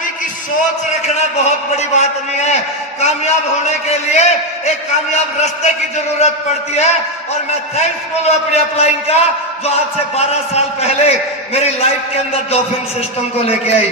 कामयाबी की सोच रखना बहुत बड़ी बात नहीं है। कामयाब होने के लिए एक कामयाब रास्ते की जरूरत पड़ती है। और मैं थैंक्स बोलूं अपने अपलाइन का, जो आज से 12 साल पहले मेरी लाइफ के अंदर डॉल्फिन सिस्टम को लेके आई।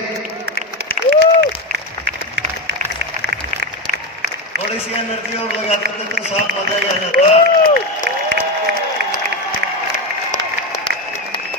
थोड़ी सी एनर्जी और लगाते थे तो सब मजा ही आ जाता।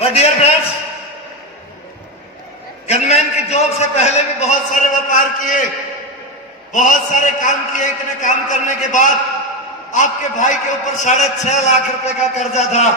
बट डियर फ्रेंड्स, गनमैन की जॉब से पहले भी बहुत सारे व्यापार किए, बहुत सारे काम किए। इतने काम करने के बाद आपके भाई के ऊपर 6.5 लाख रुपए का कर्जा था।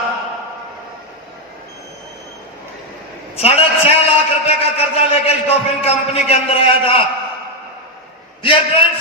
6.5 लाख रुपए का कर्जा लेकर इस डॉल्फिन कंपनी के अंदर आया था। डियर फ्रेंड्स,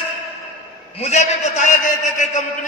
मुझे भी बताया गया था कि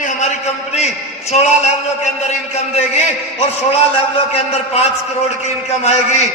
हमारी कंपनी 16 लेवलों के अंदर इनकम देगी और 16 लेवलों के अंदर 5 करोड़ की इनकम आएगी।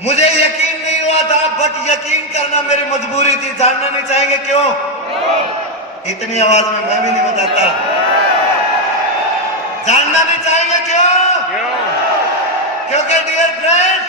मुझे यकीन नहीं हुआ था, बट यकीन करना मेरी मजबूरी थी। जानना नहीं चाहेंगे क्यों? इतनी आवाज में मैं भी नहीं बताता। जानना नहीं चाहेंगे क्यों? क्योंकि डियर फ्रेंड्स,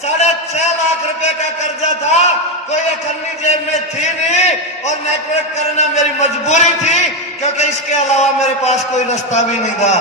6.5 लाख रुपए का कर्जा था, कोई अठन्नी जेब में थी नहीं, और नेटवर्क करना मेरी मजबूरी थी, क्योंकि इसके अलावा मेरे पास कोई रास्ता भी नहीं था।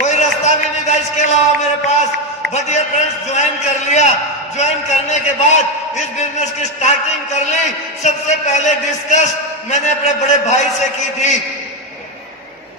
कोई रास्ता भी नहीं था इसके अलावा मेरे पास। बट डियर फ्रेंड्स, ज्वाइन कर लिया। ज्वाइन करने के बाद इस बिजनेस की स्टार्टिंग कर ली। सबसे पहले डिस्कस मैंने अपने बड़े भाई से की थी।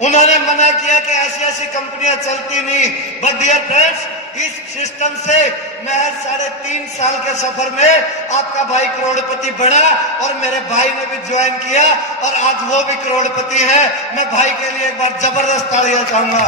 उन्होंने मना किया कि ऐसी ऐसी कंपनियां चलती नहीं। बट डियर फ्रेंड्स, इस सिस्टम से महज 3.5 साल के सफर में आपका भाई करोड़पति बना, और मेरे भाई ने भी ज्वाइन किया और आज वो भी करोड़पति है। मैं भाई के लिए एक बार जबरदस्त तालियां चाहूंगा।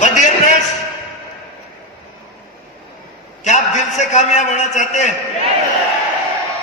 बट डियर फ्रेंड्स, क्या आप दिल से कामयाब होना चाहते हैं?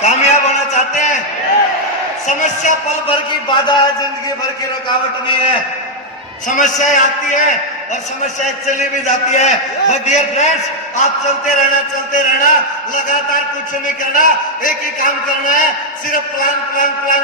कामयाब होना चाहते हैं? समस्या पल भर की बाधा है, जिंदगी भर की रुकावट नहीं है। समस्याएं आती है और समस्याएं चली भी जाती है। बट डियर फ्रेंड्स, आप चलते रहना, लगातार कुछ नहीं करना, एक ही काम करना है, सिर्फ प्लान और प्लान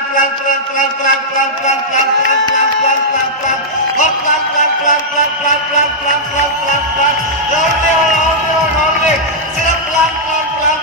सिर्फ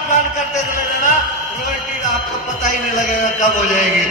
प्लान करते चले जाना। रॉयल्टी आपको पता ही नहीं लगेगा कब हो जाएगी।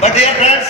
But dear friends,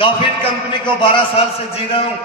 dolphin company को 12 साल से जी रहा हूं,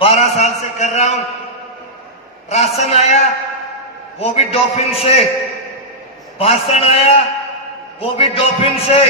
12 साल से कर रहा हूं। राशन आया वो भी डॉल्फिन से, भाषण आया वो भी डॉल्फिन से।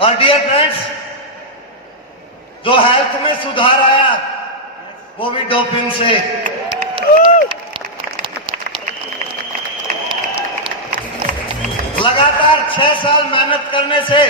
और डियर फ्रेंड्स, जो हेल्थ में सुधार आया वो भी डॉल्फिन से। लगातार 6 साल मेहनत करने से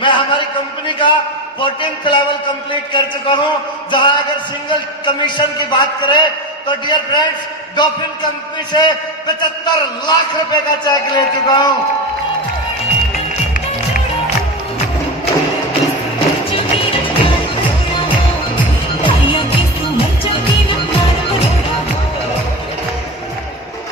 मैं हमारी कंपनी का 14th लेवल कंप्लीट कर चुका हूं, जहां अगर सिंगल कमीशन की बात करें तो डियर फ्रेंड्स, डॉल्फिन कंपनी से 75 लाख रुपए का चेक ले चुका हूं।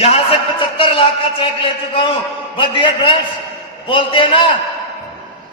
यहां से 75 लाख का चेक ले चुका हूं। बट डियर फ्रेंड्स, बोलते हैं ना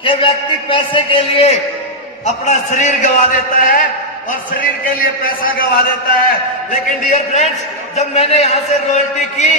कि व्यक्ति पैसे के लिए अपना शरीर गंवा देता है और शरीर के लिए पैसा गंवा देता है। लेकिन डियर फ्रेंड्स, जब मैंने यहां से रॉयल्टी की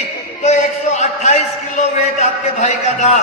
तो 128 किलो वेट आपके भाई का था।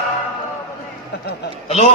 हेलो,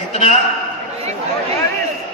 कितना?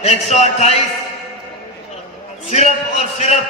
128। सिर्फ और सिर्फ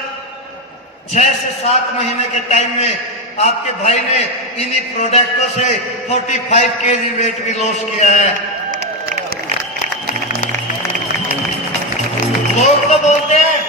6 से 7 महीने के टाइम में आपके भाई ने इन्हीं प्रोडक्टों से 45 केजी वेट भी लॉस किया है। लोग तो बोलते हैं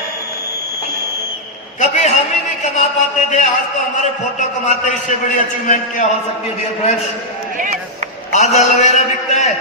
कभी हम ही नहीं कमा पाते थे, आज तो हमारे फोटो कमाते हैं, इससे बड़ी अचीवमेंट क्या हो सकती है डियर फ्रेंड्स? आज एलोवेरा बिकता है।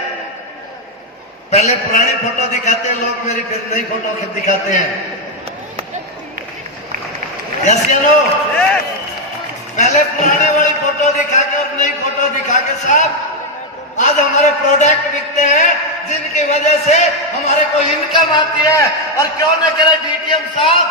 पहले पुरानी फोटो दिखाते हैं लोग, मेरी फिर नई फोटो दिखाते हैं। यस या नो? पहले पुराने वाली फोटो दिखा के और नई फोटो दिखा के साहब आज हमारे प्रोडक्ट बिकते हैं, जिनकी वजह से हमारे को इनकम आती है। और क्यों न करे डीटीएम साहब,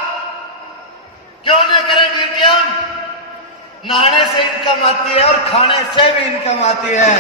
क्यों न करे डीटीएम? नहाने से इनकम आती है और खाने से भी इनकम आती है।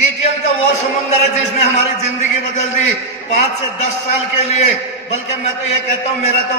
डीटीएम तो वो समुंदर है जिसने हमारी जिंदगी बदल दी 5 से 10 साल के लिए। बल्कि मैं तो ये कहता हूं, मेरा तो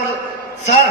सर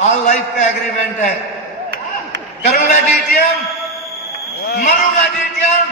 ऑल लाइफ का एग्रीमेंट है। करूंगा डीटीएम, मरूंगा डीटीएम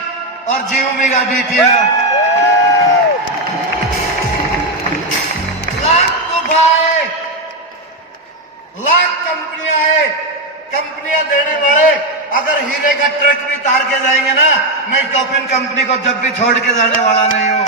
और जीऊंगा डीटीएम। लाख तोहफा आए, लाख कंपनियां आए, कंपनियां देने वाले अगर हीरे का ट्रक भी तार के जाएंगे ना, मैं टॉफिन कंपनी को जब भी छोड़ के जाने वाला नहीं हूं।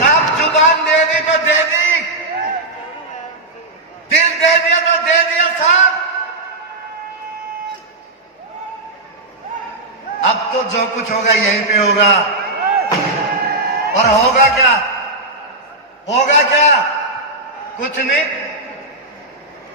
साहब जुबान दे दी तो दे दी, दिल दे दिया तो दे दिया साहब। अब तो जो कुछ होगा यहीं पे होगा। और होगा क्या? होगा क्या? कुछ नहीं,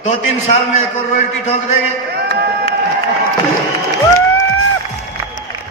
2-3 साल में एक और रॉयल्टी ठोक देंगे।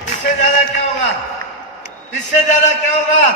इससे ज्यादा क्या होगा? इससे ज्यादा क्या होगा?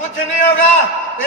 कुछ नहीं होगा।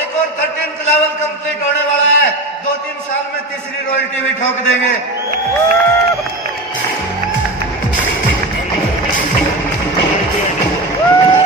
एक और 13th लेवल कंप्लीट होने वाला है, 2-3 साल में तीसरी रॉयल्टी भी ठोक देंगे।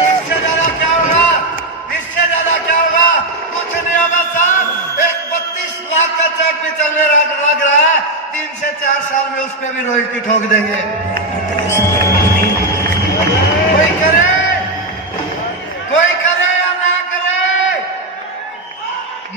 इससे ज्यादा क्या होगा? इससे ज्यादा क्या होगा? कुछ नहीं होगा साहब। एक 32 लाख का चेक भी चलने लग रहा है, 3 से 4 साल में उस पर भी रॉयल्टी ठोक देंगे। कोई करे, कोई करे या ना करे,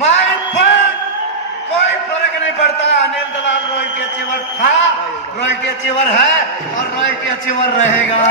माइंड फर्क, कोई फर्क नहीं पड़ता। अनिल दलाल रॉयल्टी अचीवर था, रॉयल्टी अचीवर है और रॉयल्टी अचीवर रहेगा।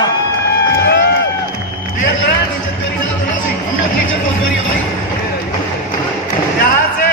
यहां से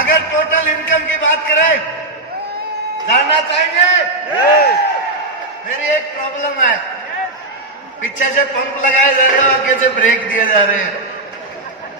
अगर टोटल इनकम की बात करें, जानना चाहेंगे? मेरी एक प्रॉब्लम है, पीछे से पंप लगाए जा रहे हैं, आगे से ब्रेक दिए जा रहे हैं।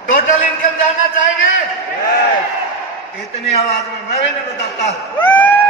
टोटल इनकम जानना चाहेंगे? इतनी आवाज में मैं भी नहीं बताता।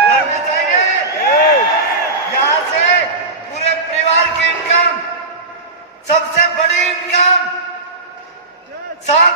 जानना चाहेंगे? यहां से पूरे परिवार की इनकम, सबसे बड़ी इनकम साहब,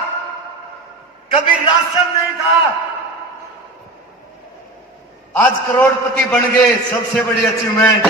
कभी राशन नहीं था, आज करोड़पति बन गए, सबसे बड़ी अचीवमेंट।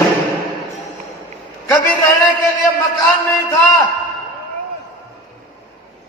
कभी रहने के लिए मकान नहीं था,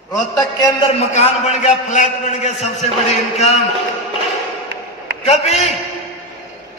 रोहतक के अंदर मकान बन गया, फ्लैट बन गया, सबसे बड़ी इनकम।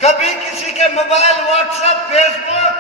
कभी किसी के मोबाइल, व्हाट्सएप, फेसबुक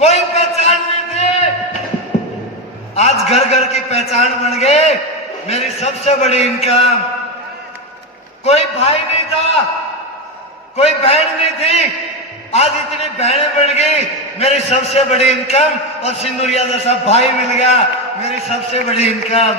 कोई पहचान नहीं थी, आज घर घर की पहचान बन गए, मेरी सबसे बड़ी इनकम। कोई भाई नहीं था, कोई बहन नहीं थी, आज इतनी बहनें बढ़ गई, मेरी सबसे बड़ी इनकम। और सिंदूरिया जैसा भाई मिल गया, मेरी सबसे बड़ी इनकम।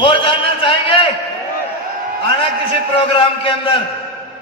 और जानना चाहेंगे? आना किसी प्रोग्राम के अंदर,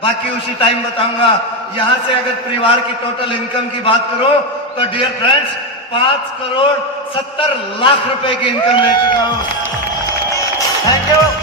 बाकी उसी टाइम बताऊंगा। यहां से अगर परिवार की टोटल इनकम की बात करो तो डियर फ्रेंड्स 5 करोड़ 70 लाख रुपए की इनकम ले चुका हूं। Thank you all.